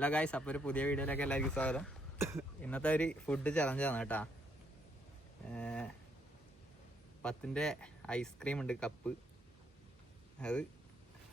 Hello guys, അപ്പോൾ ഒരു പുതിയ വീഡിയോയിലേക്ക് എല്ലാവർക്കും സ്വാഗതം. ഇന്നത്തെ ഒരു ഫുഡ് ചലഞ്ചാണ് കേട്ടോ. 10 ഐസ്ക്രീം ഉണ്ട്, കപ്പ്. അത്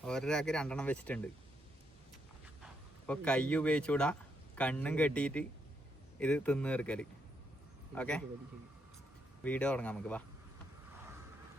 ഓരോരാൾക്ക് 2 വെച്ചിട്ടുണ്ട്. അപ്പോൾ കൈ ഉപയോഗിച്ചുകൂടാ, കണ്ണും കെട്ടിയിട്ട് ഇത് തിന്ന് തീർക്കൽ. ഓക്കെ, വീഡിയോ തുടങ്ങാം നമുക്ക്. വാ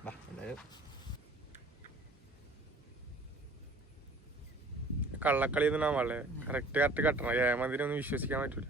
വാ എല്ലാവരും. കള്ളക്കളി കറക്റ്റ് കട്ടണം. ഏമാതിരി വിശ്വസിക്കാൻ പറ്റൂല.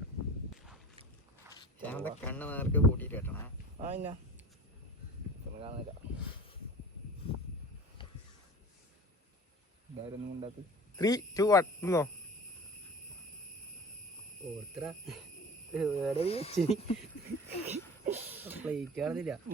കണ്ണ് നേർക്ക് കൂട്ടിയിട്ട് കെട്ടണേ. 3, 2, 1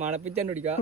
മണപ്പിച്ചാണ്ട് പിടിക്കാം.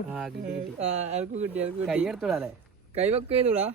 കൈ എടുത്തോളാല്ലേ? കൈ വെക്ക് ചെയ്തൂടാ.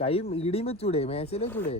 കൈ ഇടിയും വെച്ചൂടെ, മേശയിൽ വെച്ചൂടെ?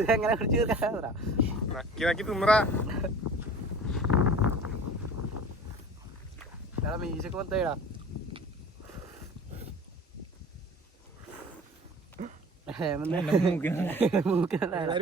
ഇതെങ്ങനെ നക്കി തിന്നറാ. മീശക്ക് മൊത്തടാ.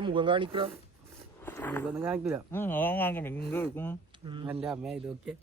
മുഖം കാണിക്കണ. മുഖൊന്നും കാണിക്കില്ല. എന്റെ അമ്മ ഇതൊക്കെ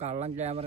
കള്ളം ക്യാമറ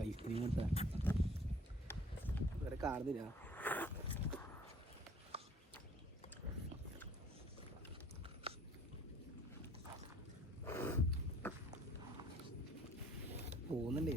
ഐസ്ക്രീം വേറെ കാണുന്നില്ല. പോകുന്നുണ്ടേ.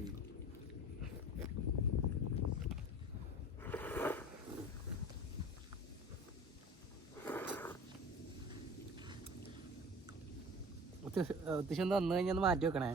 ഒത്തിരി വന്നു കഴിഞ്ഞാൽ മാറ്റി വെക്കണേ.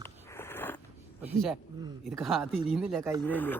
ഇത് തിരിയുന്നില്ല, കയ്യിലല്ലേ.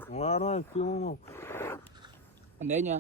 എന്താ കഴിഞ്ഞാ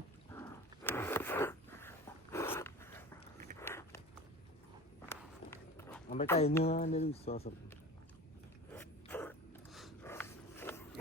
കഴിഞ്ഞ വിശ്വാസം.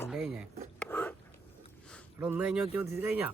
എന്താ കഴിഞ്ഞേ? അവിടെ ഒന്ന് കഴിഞ്ഞ് നോക്കി. ഇത് കഴിഞ്ഞാ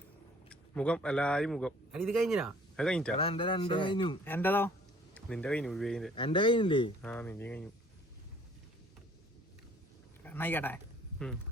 മുഖം എല്ലാരും മുഖം. അടി ഇത് കഴിഞ്ഞാ? അത് കഴിഞ്ഞാ? എന്റെ 2 കഴിഞ്ഞു. എന്റെതോ? നിന്റെ കഴിഞ്ഞു. എന്റെ കഴിഞ്ഞില്ലേ? ആ, നിന്റെ കഴിഞ്ഞു. ആയിക്കോട്ടെ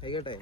ആയിക്കോട്ടെ.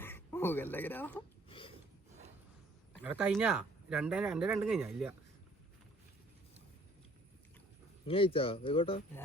ഇവിടെ കഴിഞ്ഞാ? എന്റെ 2 കഴിഞ്ഞാ? ഇല്ല,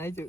അയച്ചു.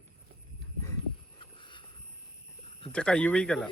കൈ ഉപയോഗിക്കല്ല.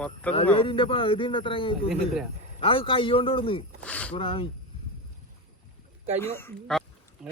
മൊത്തം അത് കൈ കൊണ്ട് കൊടുന്ന് കഴിഞ്ഞു.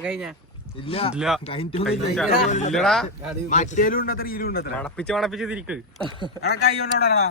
കഴിഞ്ഞാ? മണപ്പിച്ച് തിരിക്ക്. കൈ കൊണ്ടോടാ.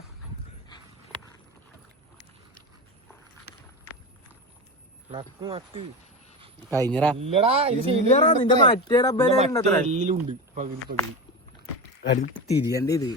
കഴിഞ്ഞറാ. നിന്റെ മറ്റേ ഡബ്ബയിലുണ്ട് പകുതി. തിരിയണ്ട. ഇത്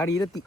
അടിയിലെത്തി.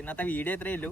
ഇന്നത്തെ വീഡിയോ ഇത്രയേ ഉള്ളൂ.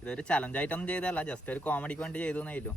ഇതൊരു ചലഞ്ച് ആയിട്ടൊന്നും ചെയ്തതല്ല, ജസ്റ്റ് ഒരു കോമഡിക്ക് വേണ്ടി ചെയ്തു എന്നേയുള്ളൂ.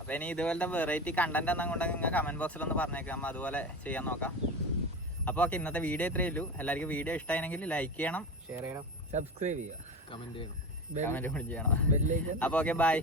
അപ്പൊ ഇനി ഇതുപോലത്തെ വെറൈറ്റി കണ്ടന്റ് എന്നും കൊണ്ട് നിങ്ങൾ കമന്റ് ബോക്സിൽ ഒന്ന് പറഞ്ഞേക്കാം, അതുപോലെ ചെയ്യാൻ നോക്കാം. അപ്പോൾ ഓക്കെ, ഇന്നത്തെ വീഡിയോ ഇത്രയേ ഉള്ളൂ. എല്ലാവർക്കും വീഡിയോ ഇഷ്ടമായെങ്കിൽ ലൈക്ക് ചെയ്യണം, ഷെയർ ചെയ്യണം, സബ്സ്ക്രൈബ് ചെയ്യുക, കമന്റ് ചെയ്യണം. അപ്പോൾ ഓക്കെ, ബൈ.